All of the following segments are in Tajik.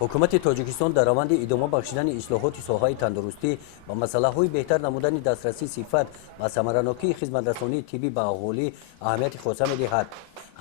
ҳукумати тоҷикистон дар раванди идома бахшидани ислоҳоти соҳаи тандурустӣ ва масъалаҳои беҳтар намудани дастрасӣ сифат ва самаранокии хизматрасонии тиббӣ ба аҳолӣ аҳамияти хоса медиҳад.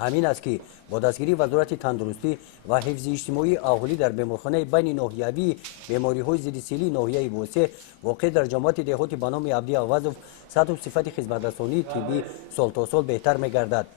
ҳамин аст ки бо дастгирии вазорати тандурустӣ ва ҳифзи иҷтимоии аҳолӣ дар беморхонаи байни ноҳиявии бемориҳои зиддисилии ноҳияи восе воқеъ дар ҷамоати деҳоти ба номи Абдӣ Авазов сатҳу сифати хизматрасонии тиббӣ солтосол беҳтар мегардад.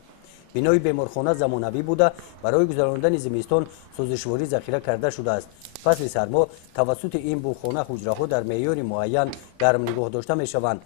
бинои беморхона замонавӣ буда барои гузарондани зимистон сӯзишворӣ захира карда шудааст. фасли сармо тавассути ин буғхона ҳуҷраҳо дар меъёри муайян гарм нигоҳ дошта мешаванд.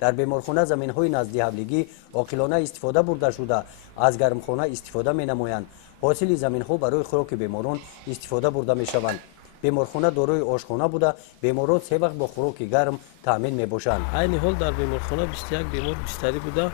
дар беморхона заминҳои наздиҳавлигӣ оқилона истифода бурда шуда аз гармхона истифода менамоянд. ҳосили заминҳо барои хӯроки беморон истифода бурда мешаванд. беморхона дорои ошхона буда беморон се вақт бо хӯроки гарм таъмин мебошанд. айни ҳол дар беморхона 21 бемор бистарӣ буда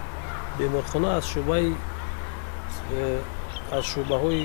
беморхона аз шӯъбаҳои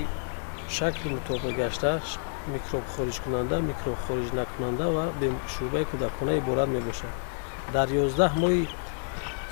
шакли мутобиқ гашта микробхориҷкунанда, микробхориҷнакунанда ва шӯъбаи кӯдакона иборат мебошад. дар 11 моҳи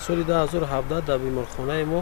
соли 2017 дар беморхонаи мо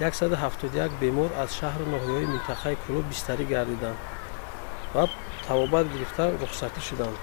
171 бемор аз шаҳру ноҳияҳои минтақаи Кӯло бистарӣ гардиданд ва табобат гирифта рухсатӣ шуданд.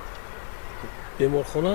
беморхона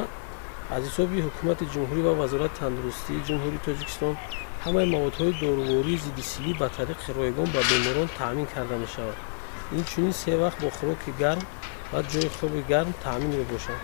аз ҳисоби ҳукумати ҷумҳурӣ ва вазорати тандурустии ҷумҳурии Тоҷикистон ҳамаи маводҳои дорувории зиддисилӣ ба тариқи ройгон ба беморон таъмин карда мешавад. инчунин се вақт бо хӯроки гарм ва ҷойи хоби гарм таъмин мебошад.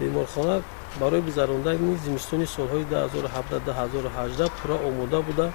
беморхона барои гузарондани зимистони солҳои 2017-2018 пурра омода буда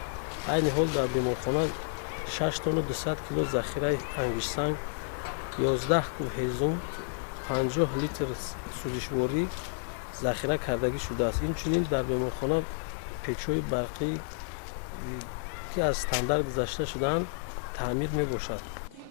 айни ҳол дар беморхона 6 тонна 200 кило захираи ангишсанг, 11 куб ҳезум, 50 литр сӯзишворӣ захира кардагӣ шудааст. инчунин дар беморхона печҳои барқӣ ки аз стандарт гузашта шудаанд таъмир мебошад.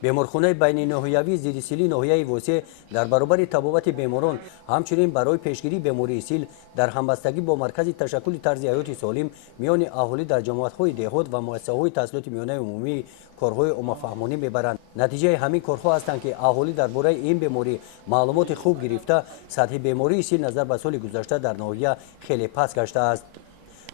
беморхонаи байниноҳиявии зиддисилии ноҳияи восе дар баробари табобати беморон ҳамчунин барои пешгирии бемории сил дар ҳамбастагӣ бо маркази ташаккули тарзи ҳаёти солим миёни аҳолӣ дар ҷамоатҳои деҳот ва муассисаҳои таҳсилоти миёнаи умумӣ корҳои оммафаҳмонӣ мебаранд. натиҷаи ҳамин корҳо ҳастанд ки аҳолӣ дар бораи ин беморӣ маълумоти хуб гирифта сатҳи бемории сил назар ба соли гузашта дар ноҳия хеле паст гаштааст.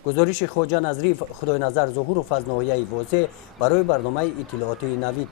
гузориши хоҷа Назриф, Худойназар Зуҳуров аз ноҳияи восе барои барномаи иттилооти Навид.